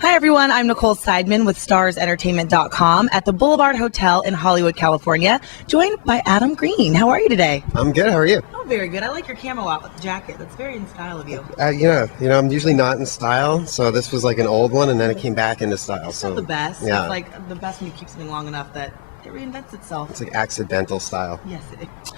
Hi, everyone. I'm Nicole Seidman with StarsEntertainment.com at the Boulevard Hotel in Hollywood, California, joined by Adam Green. How are you today? I'm good. How are you? Oh, very good. I like your camo out with the jacket. That's very in style of you. I'm usually not in style, so this was like an old one, and then it came back into style. It's not the best. Yeah. It's like the best when you keep something long enough that it reinvents itself. It's like accidental style. Yes, it is.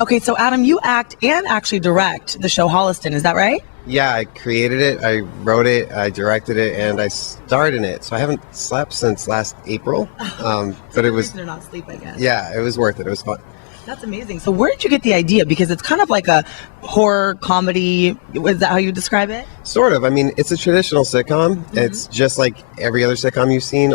Okay, so Adam, you act and actually direct the show Holliston. Is that right? Yeah, I created it, I wrote it, I directed it, and I starred in it. So I haven't slept since last April, but it was. They're not asleep, I guess. Yeah, it was worth it. It was fun. That's amazing. So where did you get the idea? Because it's kind of like a horror comedy. Is that how you describe it? Sort of. I mean, it's a traditional sitcom. Mm-hmm. It's just like every other sitcom you've seen,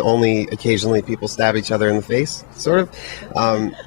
only occasionally people stab each other in the face, sort of.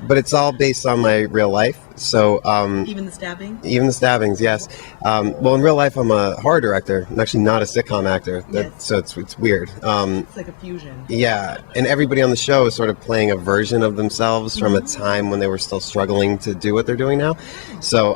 But it's all based on my real life. So even the stabbing? Even the stabbings, yes. Well, in real life, I'm a horror director. I'm actually not a sitcom actor. Yes. So it's weird. It's like a fusion. Yeah, and everybody on the show is sort of playing a version of themselves from a time when they were still struggling to do what they're doing now. So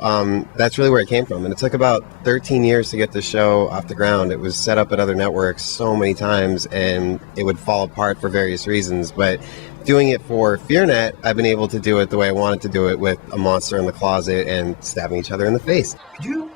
that's really where it came from. And it took about 13 years to get the show off the ground. It was set up at other networks so many times, and it would fall apart for various reasons. But doing it for FEARnet, I've been able to do it the way I wanted to do it, with a monster in the closet and stabbing each other in the face. Could you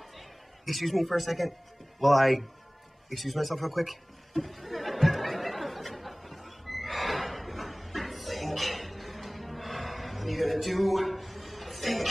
excuse me for a second while I excuse myself real quick? Think. What are you gonna do? Think.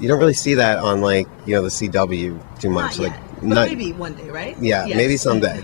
You don't really see that on, like, the CW too much. Not yet, but maybe one day, right? Yeah, yes. Maybe someday.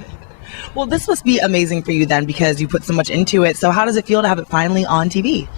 Well, this must be amazing for you then, because you put so much into it. So how does it feel to have it finally on TV?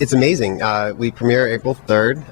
It's amazing. We premiere April 3rd,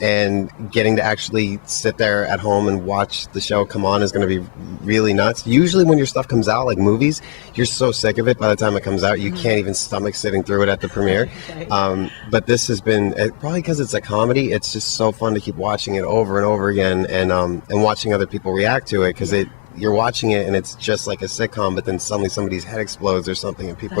and getting to actually sit there at home and watch the show come on is going to be really nuts. Usually when your stuff comes out, like movies, you're so sick of it by the time it comes out, you can't even stomach sitting through it at the premiere. Okay. But this has been, probably because it's a comedy, it's just so fun to keep watching it over and over again, and watching other people react to it, because you're watching it and it's just like a sitcom, but then suddenly somebody's head explodes or something and people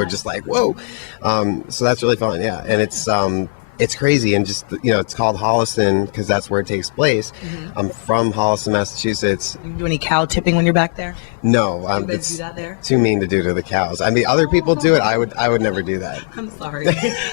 are just like, whoa. So that's really fun. Yeah. And it's crazy. And just, it's called Holliston because that's where it takes place. I'm from Holliston, Massachusetts. You do any cow tipping when you're back there? No, it's do that there? Too mean to do to the cows. I mean, other people do it. I would never do that. I'm sorry.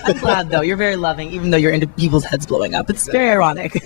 I'm glad though. You're very loving, even though you're into people's heads blowing up. It's very ironic.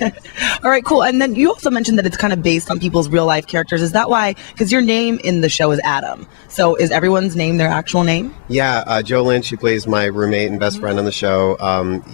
All right, cool. And then you also mentioned that it's kind of based on people's real life characters. Is that why? Because your name in the show is Adam. So is everyone's name their actual name? Yeah, Joe Lynch, who plays my roommate and best friend on the show.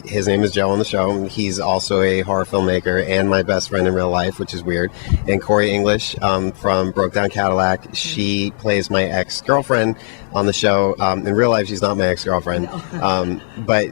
His name is Joe on the show. He's also a horror filmmaker and my best friend in real life, which is weird. And Corey English from Broke Down Cadillac. She plays my ex-girlfriend on the show. In real life, she's not my ex-girlfriend. No. But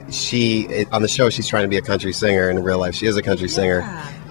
on the show, she's trying to be a country singer. And in real life, she is a country singer.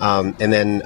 And then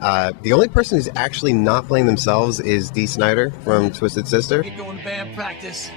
the only person who's actually not playing themselves is Dee Snider from Twisted Sister. You're going to band practice.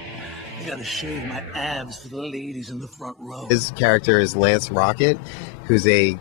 I gotta shave my abs for the ladies in the front row. His character is Lance Rocket, who's a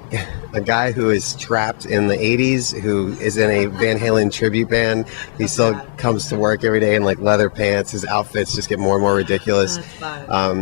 guy who is trapped in the 80s, who is in a Van Halen tribute band. He still comes to work every day in like leather pants. His outfits just get more and more ridiculous.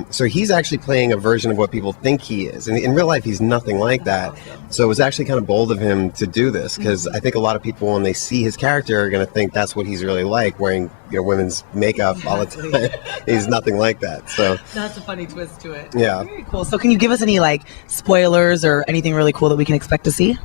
So he's actually playing a version of what people think he is. And in real life, he's nothing like that. So it was actually kind of bold of him to do this, because I think a lot of people, when they see his character, are going to think that's what he's really like, wearing women's makeup all the time. He's nothing like that. So that's a funny twist to it. Yeah. Very cool. So can you give us any like spoilers or anything really cool that we can expect to see?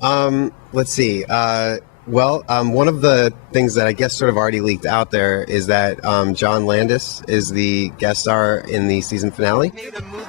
Let's see. One of the things that I guess sort of already leaked out there is that John Landis is the guest star in the season finale. The movie?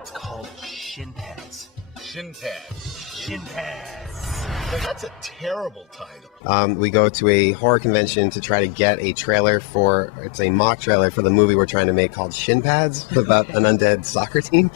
It's called Shin Pads. Shin Pads. Shin Pads. That's a terrible title. We go to a horror convention to try to get a trailer it's a mock trailer for the movie we're trying to make called Shin Pads, about an undead soccer team.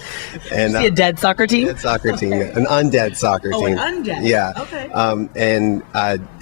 And See a dead soccer team? dead soccer team, an undead soccer team. An undead? Yeah. Okay. And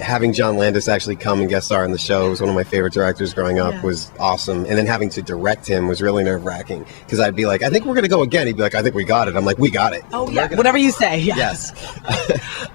having John Landis actually come and guest star in the show, was one of my favorite directors growing up, was awesome. And then having to direct him was really nerve-wracking, because I'd be like, I think we're going to go again. He'd be like, I think we got it. I'm like, we got it. Oh, yeah. Whatever you say. Yeah. Yes.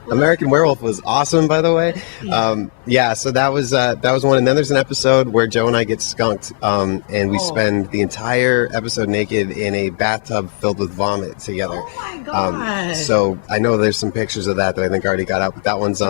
American Werewolf was awesome, by the way. So that was one. And then there's an episode where Joe and I get skunked, and we spend the entire episode naked in a bathtub filled with vomit together. Oh my God. So I know there's some pictures of that I think already got out, but that one's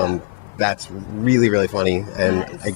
that's really, really funny, and I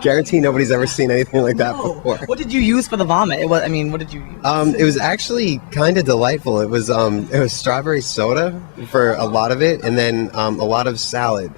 guarantee nobody's ever seen anything like that before. What did you use for the vomit? What did you use? It was actually kind of delightful. It was strawberry soda for a lot of it, and then a lot of salad,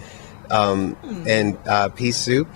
and pea soup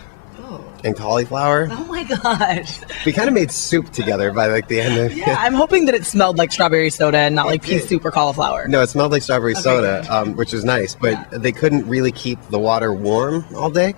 and cauliflower. Oh my gosh. We kind of made soup together by the end of it. Yeah, I'm hoping that it smelled like strawberry soda and not like pea soup or cauliflower. No, it smelled like strawberry soda, which was nice, but they couldn't really keep the water warm all day.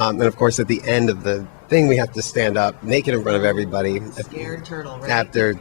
And of course, at the end of the thing, we have to stand up naked in front of everybody. Scared turtle, right? After,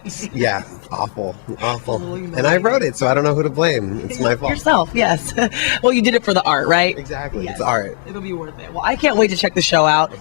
awful. And I wrote it, so I don't know who to blame. It's my fault. Yourself, yes. Well, you did it for the art, right? Exactly. Yes. It's art. It'll be worth it. Well, I can't wait to check the show out.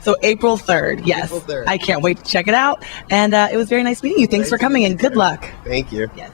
So April 3rd, yes. April 3rd. I can't wait to check it out. And it was very nice meeting you. Thanks for coming, and good luck. Thank you. Yes.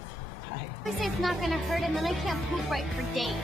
Bye. I say it's not gonna hurt, and then I can't poop right for days.